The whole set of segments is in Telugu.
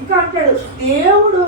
ఇంకా అంటాడు దేవుడు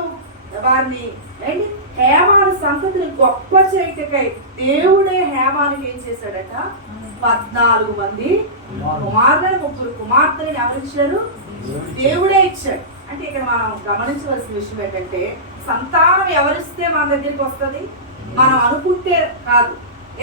వారిని ఏంటి హేమాను సంతతిని గొప్ప చేయటకై దేవుడే హేమానికి ఏం చేశాడట 14 మంది కుమారులను 3 కుమార్తెలను ఎవరిచ్చాడు? దేవుడే ఇచ్చాడు. అంటే ఇక్కడ మనం గమనించవలసిన విషయం ఏంటంటే సంతానం ఎవరిస్తే మన దగ్గరికి వస్తుంది? మనం అనుకుంటే కాదు,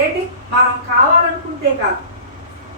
ఏంటి మనం కావాలనుకుంటే కాదు.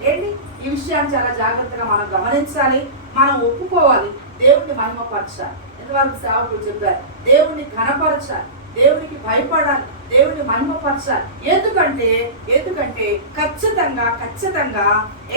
ఏంటి ఈ విషయాన్ని చాలా జాగ్రత్తగా మనం గమనించాలి, మనం ఒప్పుకోవాలి, దేవుడిని మహిమపరచాలి. ఎందువరకు సేవకులు చెప్పారు దేవుడిని ఘనపరచాలి, దేవునికి భయపడాలి, దేవుని మహిమపరచాలి. ఎందుకంటే ఖచ్చితంగా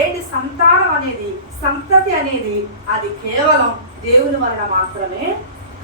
ఏంటి సంతానం అనేది, సంతతి అనేది అది కేవలం దేవుని వలన మాత్రమే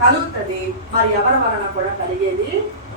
కలుగుతుంది, మరి ఎవరి వలన కూడా కలిగేది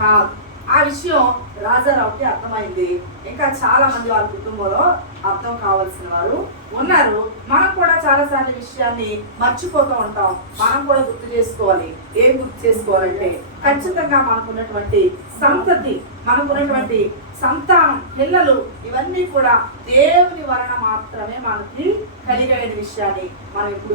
కాదు. ఆ విషయం రాజారావుకి అర్థమైంది. ఇంకా చాలా మంది వాళ్ళ కుటుంబంలో అర్థం కావాల్సిన వారు ఉన్నారు. మనం కూడా చాలాసార్లు విషయాన్ని మర్చిపోతూ ఉంటాం. మనం కూడా గుర్తు చేసుకోవాలి. ఏం గుర్తు చేసుకోవాలంటే ఖచ్చితంగా మనకున్నటువంటి సంతతి, మనకున్నటువంటి సంతానం, పిల్లలు, ఇవన్నీ కూడా దేవుని వలన మాత్రమే మనకి కలిగిన విషయాన్ని మనం ఎప్పుడు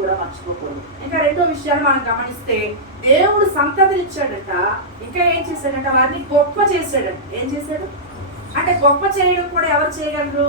కూడా మర్చిపోకూడదు. ఇంకా రెండో విషయాన్ని మనం గమనిస్తే దేవుడు సంతతిని ఇచ్చాడట, ఇంకా ఏం చేశాడంట? వారిని గొప్ప చేశాడట. ఏం చేశాడు అంటే గొప్ప చేయడం కూడా ఎవరు చేయగలరు?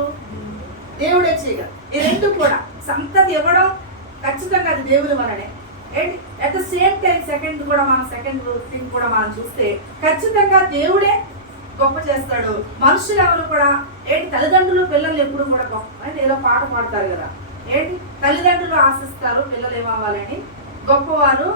దేవుడే చేయగలరు. ఈ రెండు కూడా సంతతి ఇవ్వడం ఖచ్చితంగా అది దేవుని వలనే. ఏంటి at the same time second thing కూడా మనం చూస్తే ఖచ్చితంగా దేవుడే గొప్ప చేస్తాడు. మనుషులు ఎవరు కూడా ఏంటి తల్లిదండ్రులు పిల్లలు ఎప్పుడు కూడా గొప్ప అంటే ఏదో పాట పాడతారు కదా, ఏంటి తల్లిదండ్రులు ఆశిస్తారు పిల్లలు ఏమవ్వాలని, గొప్పవారు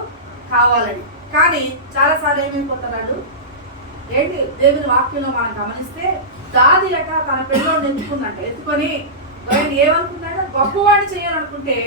కావాలని. కానీ చాలాసార్లు ఏమైపోతున్నాడు ఏంటి దేవుని వాక్యంలో మనం గమనిస్తే దాది అట తన పిల్లోడిని ఎత్తుకొని ఏమనుకుందంటే గొప్పవాడిని చేయాలనుకుంటే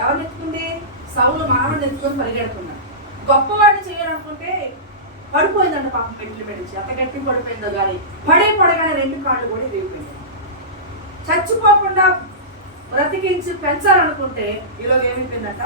ఎవరిని ఎత్తుకుంది? సౌలు మానవుని ఎత్తుకొని పరిగెడుతున్నాడు. గొప్పవాడిని చేయాలనుకుంటే పడిపోయిందంట పాపం, మెట్లు మెడిచి అంత గట్టి పడిపోయిందో కానీ పడగానే 2 కాళ్ళు కూడా విరిగిపోయింది. చచ్చిపోకుండా బ్రతికించి పెంచాలనుకుంటే ఈరోజు ఏమైపోయిందంట?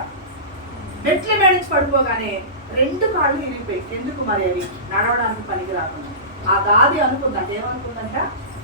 మెట్లు మెడిచి పడిపోగానే 2 కాళ్ళు విరిగిపోయి. ఎందుకు మరి అవి నడవడానికి పనికి రాకుండా? ఆ దాది అనుకుందంట, ఏమనుకుందంట?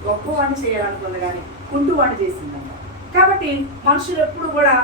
గొప్పవాడిని చేయాలనుకుంది కానీ కుంటువాడిని చేసిందంట. కాబట్టి మనుషులు ఎప్పుడు కూడా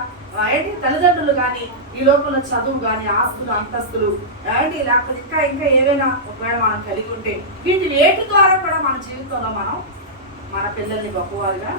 ఏంటి తల్లిదండ్రులు కానీ ఈ లోకంలో చదువు కానీ ఆస్తులు అంతస్తులు ఏంటి లేకపోతే ఇంకా ఏవైనా ఒకవేళ మనం కలిగి ఉంటే వీటి వేటి ద్వారా కూడా మన జీవితంలో మనం మన పిల్లల్ని గొప్పవారుగా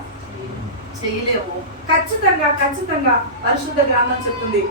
చేయలేము. ఖచ్చితంగా పరిశుద్ధ గ్రంథం చెప్తుంది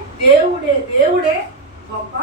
దేవుడే గొప్ప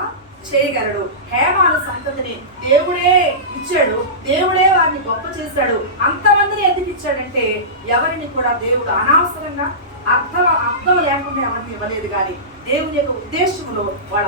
చేయగలడు. హేమాను సంతతిని దేవుడే ఇచ్చాడు, దేవుడే వారిని గొప్ప చేశాడు. అంతమందిని ఎందుకు ఇచ్చాడంటే ఎవరిని కూడా దేవుడు అనవసరంగా అర్థం లేకుండా ఎవరిని ఇవ్వలేదు, కానీ దేవుని యొక్క ఉద్దేశంలో వాళ్ళ